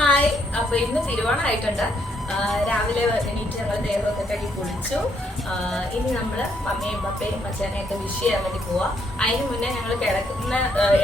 Hi. അപ്പോൾ ഇന്ന് തിരുവോണമായിട്ടുണ്ട്. രാവിലെ എണീറ്റ് ഞങ്ങൾ ദേഹമൊക്കെ കഴുകി കുളിച്ചു. ഇനി നമ്മൾ മമ്മിയും പപ്പയും അച്ഛനെയൊക്കെ വിഷ് ചെയ്യാൻ വേണ്ടി പോവാം. അതിന് മുന്നേ ഞങ്ങൾ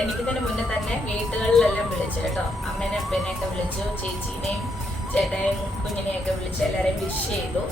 എണീക്കുന്നതിന് മുന്നേ തന്നെ വീട്ടുകളിലെല്ലാം വിളിച്ചു കേട്ടോ. അമ്മേനെ അപ്പേനെയൊക്കെ വിളിച്ചു, ചേച്ചീനെയും ചേട്ടനെയും കുഞ്ഞിനെയൊക്കെ വിളിച്ച് എല്ലാവരെയും വിഷ് ചെയ്തു.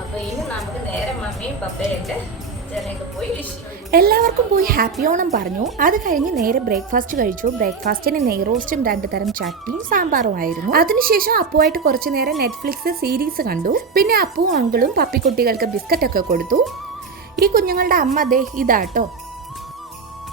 അപ്പോൾ ഇനി നമുക്ക് നേരെ മമ്മിയും പപ്പയൊക്കെ അച്ഛനെയൊക്കെ പോയി വിഷ് ചെയ്യും. എല്ലാവർക്കും പോയി ഹാപ്പി ഓണം പറഞ്ഞു. അത് കഴിഞ്ഞ് നേരെ ബ്രേക്ക്ഫാസ്റ്റ് കഴിച്ചു. ബ്രേക്ക്ഫാസ്റ്റിന് നെയ്റോസ്റ്റും 2 തരം ചട്നിയും സാമ്പാറും ആയിരുന്നു. അതിനുശേഷം അപ്പുവായിട്ട് കുറച്ചു നേരം നെറ്റ്ഫ്ലിക്സ് സീരീസ് കണ്ടു. പിന്നെ അപ്പുവും അങ്കിളും പപ്പിക്കുട്ടികൾക്ക് ബിസ്ക്കറ്റൊക്കെ കൊടുത്തു. ഈ കുഞ്ഞുങ്ങളുടെ അമ്മ ദേ ഇതാട്ടോ.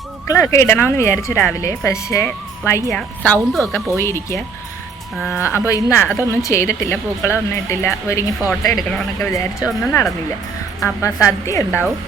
പൂക്കളൊക്കെ ഇടണമെന്ന് വിചാരിച്ചു രാവിലെ, പക്ഷേ വയ്യ, സൗണ്ടും ഒക്കെ പോയിരിക്കുക. അപ്പോൾ ഇന്ന് അതൊന്നും ചെയ്തിട്ടില്ല, പൂക്കളൊന്നും ഇട്ടില്ല. ഒരുങ്ങി ഫോട്ടോ എടുക്കണമെന്നൊക്കെ വിചാരിച്ചു, ഒന്നും നടന്നില്ല. അപ്പം സദ്യ ഉണ്ടാവും,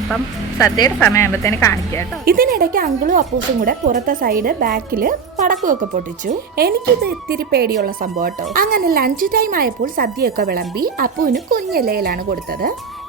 അപ്പം സദ്യയുടെ സമയമാകുമ്പോഴത്തേന് കാണിക്കുക കേട്ടോ. ഇതിനിടയ്ക്ക് അങ്കിളും അപ്പൂസും കൂടെ പുറത്തെ സൈഡ് ബാക്കിൽ പടക്കമൊക്കെ പൊട്ടിച്ചു. എനിക്കിത് ഇത്തിരി പേടിയുള്ള സംഭവം കേട്ടോ. അങ്ങനെ ലഞ്ച് ടൈം ആയപ്പോൾ സദ്യയൊക്കെ വിളമ്പി. അപ്പുവിന് കുഞ്ഞിലയിലാണ് കൊടുത്തത്.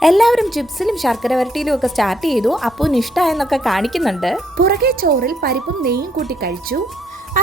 എല്ലാവരും ചിപ്സിലും ശർക്കര വരട്ടിയിലും ഒക്കെ സ്റ്റാർട്ട് ചെയ്തു. അപ്പുവിന് ഇഷ്ടമായെന്നൊക്കെ കാണിക്കുന്നുണ്ട്. പുറകെ ചോറിൽ പരിപ്പും നെയ്യും കൂട്ടി കഴിച്ചു.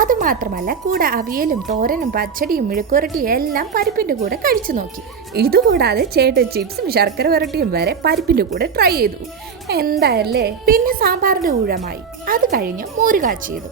അതുമാത്രമല്ല, കൂടെ അവിയലും തോരനും പച്ചടിയും മെഴുക്കുവരട്ടിയും എല്ലാം പരിപ്പിന്റെ കൂടെ കഴിച്ചു നോക്കി. ഇതുകൂടാതെ ചേട്ടൻ ചിപ്സും ശർക്കര വരട്ടിയും വരെ പരിപ്പിന്റെ കൂടെ ട്രൈ ചെയ്തു. എന്തായല്ലേ. പിന്നെ സാമ്പാറിന്റെ ഊഴമായി. അത് കഴിഞ്ഞ് മോര് കാച്ചിയതു.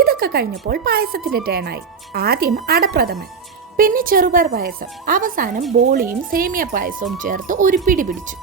ഇതൊക്കെ കഴിഞ്ഞപ്പോൾ പായസത്തിന്റെ ടേണായി. ആദ്യം അടപ്രഥമൻ, പിന്നെ ചെറുപയർ പായസം, അവസാനം ബോളിയും സേമിയ പായസവും ചേർത്ത് ഒരു പിടി പിടിച്ചു.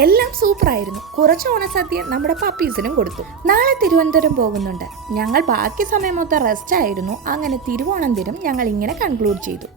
എല്ലാം സൂപ്പറായിരുന്നു. കുറച്ച് ഓണസദ്യ നമ്മുടെ പപ്പീസിനും കൊടുത്തു. നാളെ തിരുവനന്തപുരം പോകുന്നുണ്ട്. ഞങ്ങൾ ബാക്കി സമയം മൊത്തം റെസ്റ്റ് ആയിരുന്നു. അങ്ങനെ തിരുവോണം ദിനം ഞങ്ങൾ ഇങ്ങനെ കൺക്ലൂഡ് ചെയ്തു.